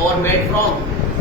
और made from,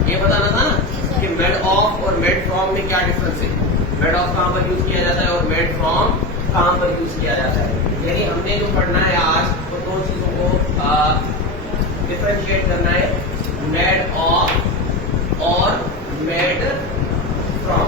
ये बताना था ना कि मेड ऑफ और मेड फ्रॉम में क्या डिफरेंस है। मेड ऑफ कहां पर यूज किया जाता है और मेड फ्रॉम कहां पर यूज किया जाता है। यानी हमने जो पढ़ना है आज, तो दो चीजों को डिफरेंशिएट करना है, मेड ऑफ और मेड फ्रॉम।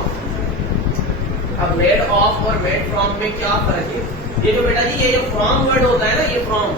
अब मेड ऑफ और मेड फ्रॉम में क्या फर्क है? ये जो बेटा जी ये जो फ्रॉम वर्ड होता है ना, ये from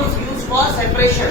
is use for separation.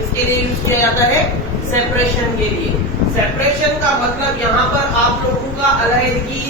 इसके लिए यूज किया जाता है सेपरेशन के लिए। सेपरेशन का मतलब यहां पर आप लोगों का अलग-अलगी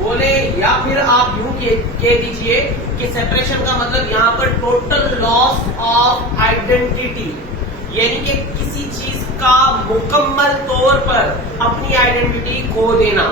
बोले, या फिर आप यूं कह दीजिए कि सेपरेशन का मतलब यहां पर टोटल लॉस ऑफ आइडेंटिटी, यानी कि किसी चीज का मुकम्मल तौर पर अपनी आइडेंटिटी खो देना।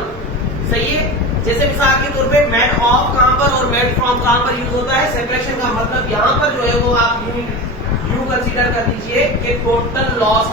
सही है। जैसे मिसाल के तौर पे मेड ऑफ कहां पर और मेड फ्रॉम कहां पर यूज होता है? सेपरेशन का मतलब यहां पर जो है वो आप यूं कंसीडर कर दीजिए कि टोटल लॉस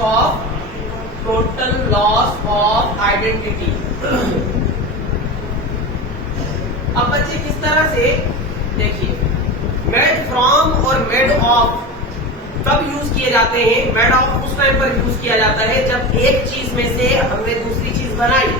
ऑफ आइडेंटिटी। अब बच्चे किस तरह से देखिए, मेड फ्रॉम और मेड ऑफ कब यूज किए जाते हैं? मेड ऑफ उस टाइम पर यूज किया जाता है जब एक चीज में से हमने दूसरी चीज बनाई।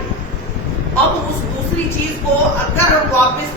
अब उस दूसरी चीज को अगर हम वापस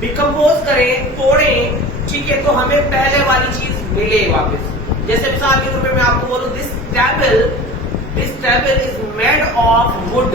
डिकम्पोज करें, तोड़ें, ठीक है, तो हमें पहले वाली चीज मिले वापस। जैसे मिसाल के तौर पे मैं आपको बोलूं, this table is made of would.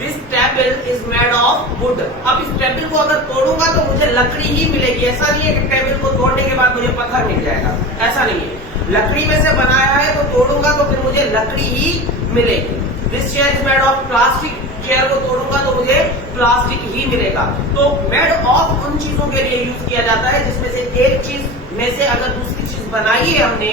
This table is made of would. अब इस टेबल को अगर तोड़ूंगा तो मुझे लकड़ी ही मिलेगी। ऐसा नहीं है कि टेबल को तोड़ने के बाद मुझे पत्थर मिल जाएगा, ऐसा नहीं है। लकड़ी में से बनाया है तो तोड़ूंगा तो फिर मुझे लकड़ी ही मिलेगी। This chair is made of plastic. Chair को तोड़ूंगा तो मुझे प्लास्टिक ही मिलेगा। तो मेड ऑफ उन चीजों के लिए यूज किया जाता है जिसमें से एक चीज में से अगर दूसरी चीज बनाई है हमने,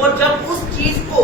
और जब उस चीज को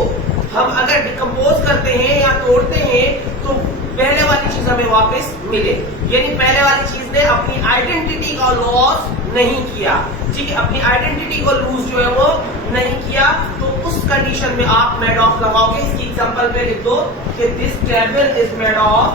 हम अगर डिकम्पोज करते हैं या तोड़ते हैं तो पहले वाली चीज हमें वापस मिले। यानी पहले वाली चीज ने अपनी आइडेंटिटी का लॉस नहीं किया, ठीक है, अपनी आइडेंटिटी को लूज जो है वो नहीं किया। तो उस कंडीशन में आप मेड ऑफ लगाओगे। इसकी एग्जांपल पे लिख दो कि this table is made of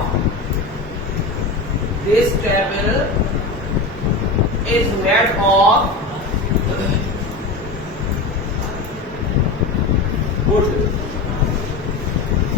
would.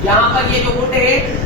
यहां पर ये जो वुड है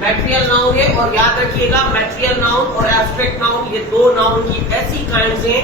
मैटेरियल नाउन है, और याद रखिएगा मेटेरियल नाउन और एब्स्ट्रैक्ट नाउन ये दो नाउन की ऐसी काइंड्स हैं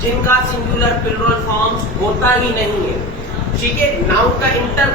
जिनका सिंगुलर प्लूरल फॉर्म्स होता ही नहीं है, ठीक है। नाउन का इंटर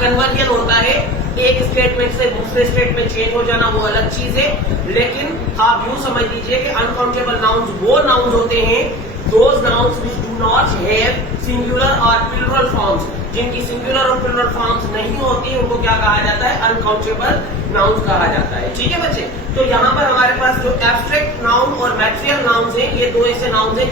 कन्वर्जन होता है, एक स्टेटमेंट से दूसरे स्टेटमेंट चेंज हो जाना वो अलग चीज है, लेकिन आप यूं समझ लीजिए कि अनकाउंटेबल नाउन्स वो नाउन्स होते हैं, those nouns which do not have singular और प्लूरल फॉर्म्स, जिनकी सिंगुलर और प्लूरल फॉर्म्स नहीं होती उनको क्या कहा जाता है? अनकाउंटेबल नाउन्स कहा जाता है, ठीक है बच्चे। तो यहाँ पर हमारे पास जो एब्स्ट्रैक्ट नाउन और मैटेरियल नाउन्स हैं, ये दो ऐसे नाउन्स हैं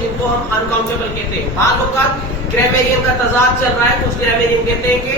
जिनको हम अनकाउंटेबल कहते हैं। बात होगा ग्रामेरियन का तजाद चल रहा है, कुछ ग्रामेरियन कहते हैं कि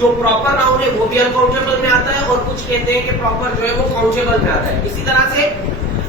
जो प्रॉपर नाउन है वो भी अनकाउंटेबल में आता है, और कुछ कहते हैं कि प्रॉपर जो है वो काउंटेबल में आता है। इसी तरह से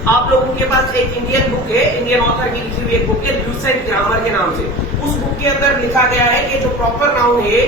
आप लोगों के पास एक इंडियन बुक है, इंडियन ऑथर की लिखी हुई एक बुक है ल्यूसेंट ग्रामर के नाम से। उस बुक के अंदर लिखा गया है कि जो प्रॉपर नाउन है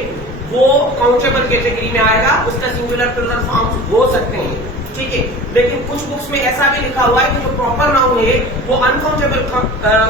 वो काउंटेबल कैटेगरी में आएगा, उसका सिंगुलर प्लूरल फॉर्म्स हो सकते हैं, ठीक है। लेकिन कुछ बुक्स में ऐसा भी लिखा हुआ है कि जो प्रॉपर नाउन है वो अनकाउंटेबल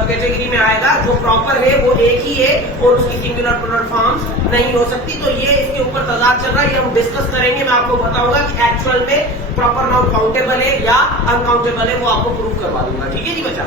कैटेगरी में आएगा, जो प्रॉपर है वो एक ही है और उसकी सिंगुलर प्लूरल फॉर्म्स नहीं हो सकती। तो ये इसके ऊपर तजाद चल रहा है, ये हम डिस्कस करेंगे। मैं आपको बताऊंगा कि एक्चुअल में प्रॉपर नाउन काउंटेबल है या अनकाउंटेबल है, वो आपको प्रूव करवा दूंगा, ठीक है जी बच्चा।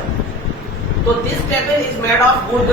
तो this table is made of would.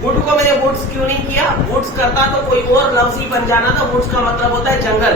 Would को मैंने वुड्स क्यों नहीं किया? वुड्स करता तो कोई और लफ्ज ही बन जाना था। वुड्स का मतलब होता है जंगल।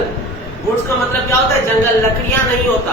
वुड्स का मतलब क्या होता है? जंगल, लकड़ियां नहीं होता।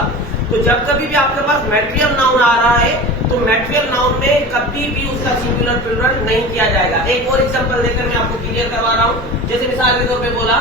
तो जब कभी भी आपके पास मैटेरियल नाउन आ रहा है तो मैटेरियल नाउन में कभी भी उसका सिंगुलर प्लूरल नहीं किया जाएगा। एक और एग्जांपल देकर मैं आपको क्लियर करवा रहा हूं। जैसे मिसाल के तौर पे बोला,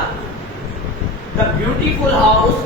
the beautiful house,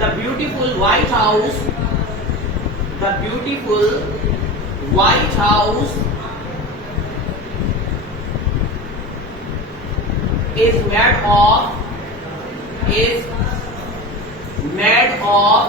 the beautiful white house, the beautiful white house is made of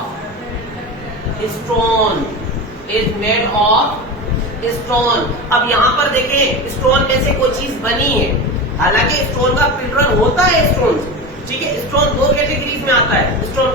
stone, is made of stone। अब यहाँ पर देखें स्टोन में से कोई चीज बनी है, हालांकि स्टोन का प्लूरल होता है स्टोन, ठीक है। स्टोन दो कैटेगरीज में आता है। स्टोन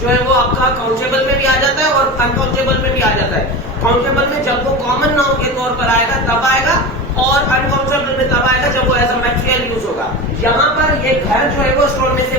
जो है वो आपका काउंटेबल में भी आ जाता है और अनकाउंटेबल में भी आ जाता है। काउंटेबल में जब वो कॉमन नाउन के तौर पर आएगा तब आएगा, और अनकाउंटेबल में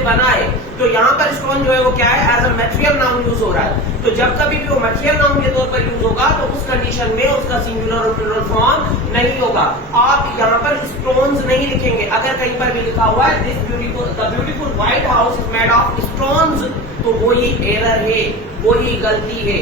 बना है, तो यहाँ पर स्टोन जो है वो क्या है, as a material noun use हो रहा है। तो जब कभी भी वो मटेरियल नाउन के तौर पर यूज होगा तो उस कंडीशन में उसका सिंगुलर और प्लूरल फॉर्म नहीं होगा। आप यहाँ पर स्टोन्स नहीं लिखेंगे। अगर कहीं पर भी लिखा हुआ है this beautiful the beautiful white house is made of stones, तो वो ही एरर है, वो ही गलती है।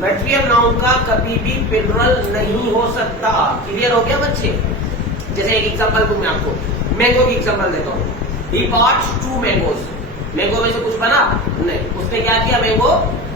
मटेरियल नाउन का कभी भी प्लूरल नहीं हो सकता। क्लियर हो गया बच्चे? जैसे एक एग्जांपल दूं मैं आपको, मैंगो की एग्जांपल देता हूँ। ही बॉट 2 मैंगोज, मैंगो में से कुछ बना नहीं, उसने क्या किया, मैंगो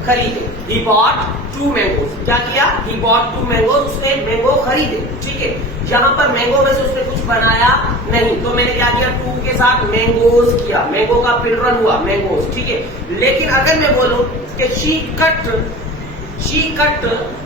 खरीदे। ही बॉट 2 मैंगोज, क्या किया, ही बॉट 2 मैंगोज, उसने मैंगो खरीदे। ठीक है, यहाँ पर मैंगो में से उसने कुछ बनाया नहीं, तो मैंने क्या किया, 2 के साथ मैंगोज किया, मैंगो का प्लूरल हुआ मैंगोज। ठीक है, लेकिन अगर मैं बोलूं कि शी कट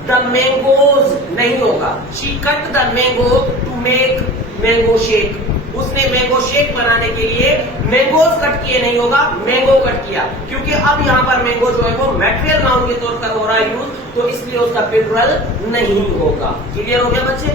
द मैंगोज, नहीं होगा। She cut the mango to make mango shake, उसने मैंगो शेक बनाने के लिए मैंगोज कट किए, नहीं होगा, मैंगो कट किया। क्योंकि अब यहाँ पर मैंगो जो है वो मटेरियल नाउन के तौर पर हो रहा है यूज, तो इसलिए उसका प्लूरल नहीं होगा। क्लियर हो गया बच्चे?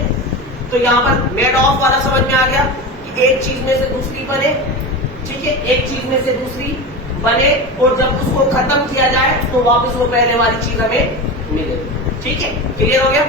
तो यहाँ पर मेड ऑफ वाला समझ में आ गया कि एक चीज में से दूसरी बने। ठीक है, एक चीज में से दूसरी बने और जब उसको खत्म किया जाए तो वापस वो पहले वाली चीज हमें मिले। ठीक है, क्लियर हो गया?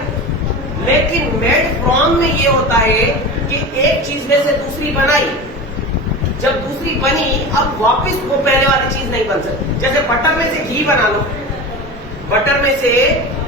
लेकिन मेड फ्रॉम में ये होता है कि एक चीज में से दूसरी बनाई, जब दूसरी बनी अब वापस वो पहले वाली चीज नहीं बन सकती। जैसे बटर में से घी बना लो, बटर में से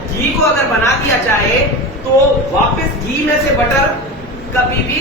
घी को अगर बना दिया जाए तो वापस घी में से बटर कभी भी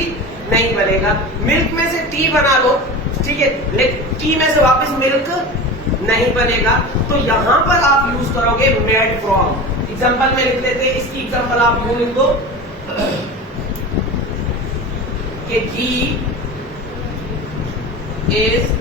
नहीं बनेगा। मिल्क में से टी बना लो, ठीक है, लेकिन टी में से वापस मिल्क नहीं बनेगा। तो यहां पर आप यूज करोगे मेड फ्रॉम। एग्जांपल में लिख लेते हैं, इसकी एग्जांपल आप यूं लिख दो कि ghee is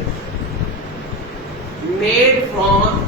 made from,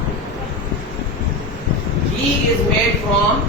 ghee is made from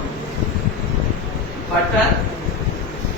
butter,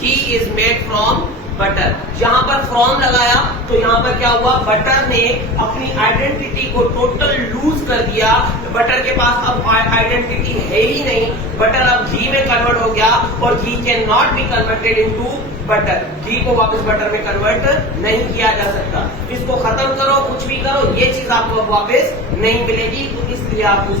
ghee is made from butter. यहां पर फ्रॉम लगाया तो यहां पर क्या हुआ, बटर ने अपनी आइडेंटिटी को टोटल लूज कर दिया। बटर के पास अब आइडेंटिटी है ही नहीं, बटर अब घी में कन्वर्ट हो गया और ghee can not be converted into butter. घी को वापस बटर में कन्वर्ट नहीं किया जा सकता। इसको खत्म करो, कुछ भी करो, ये चीज आपको अब वापस नहीं मिलेगी, तो इसलिए आप यूज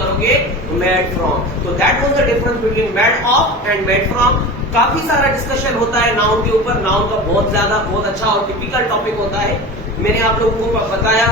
करोगे मेड फ्रॉम। तो that was the difference between made of and made from. काफी सारा डिस्कशन होता है नाउन के ऊपर, नाउन का बहुत अच्छा और टिपिकल टॉपिक होता है। मैंने आप लोगों को बताया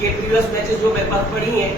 कि प्रीवियस बैचेस जो मेरे पास पढ़ी हैं,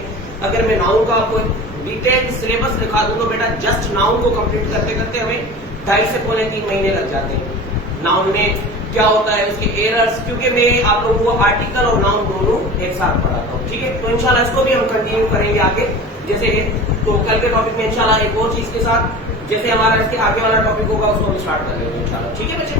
अगर मैं नाउन का आपको डिटेल सिलेबस दिखा दूं तो बेटा जस्ट नाउन को कंप्लीट करते करते हमें 2.5 से पौने 3 महीने लग जाते हैं। नाउन में क्या होता है, उसके एरर्स, क्योंकि मैं आप लोगों को आर्टिकल और नाउन दोनों एक साथ पढ़ाता हूँ। ठीक है, तो इंशाल्लाह इसको भी हम कंटिन्यू करेंगे आगे। जैसे कि तो कल के टॉपिक में इंशाल्लाह एक और चीज के साथ, जैसे हमारा इसके आगे वाला टॉपिक होगा उसको हम स्टार्ट कर लेंगे इंशाल्लाह। ठीक है बच्चे?